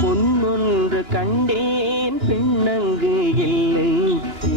பொன்னொன்று கண்டேன் பெண்ணங்கு இல்லை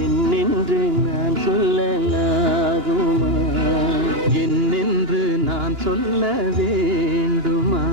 என்னென்று நான் சொல்லலாகுமா? என்னென்று நான் சொல்ல வேண்டுமா?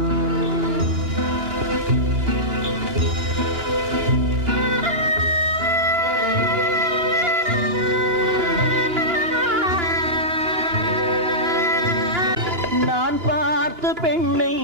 நான் பார்த்த பெண்ணை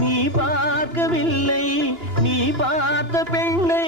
நீ பார்க்கவில்லை, நீ பார்த்த பெண்ணை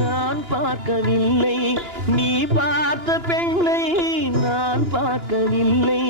நான் பார்க்கவில்லை, நீ பார்த்த பெண்ணை நான் பார்க்கவில்லை.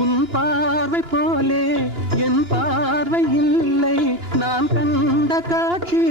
உன் பார்வை போலே என் பார்வை இல்லை, நான் கண்ட காட்சி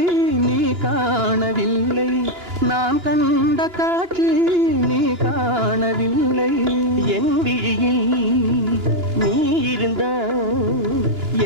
நீ காணவில்லை, நான் கண்ட காட்சி நீ காணவில்லை. என் விழியில் நீ இருந்தாய்,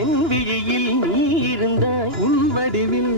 என் விழியில் நீ இருந்தாய், உன் வடிவில்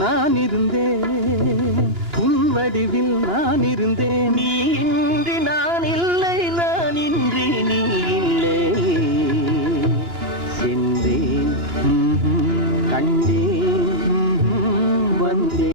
நான் இருந்தேன், உன் வடிவில் நான் இருந்தேன். நீ இன்றி நான் இல்லை, நான் இன்றி நீ இல்லை. சென்றேன், கண்டேன், வந்தேன்.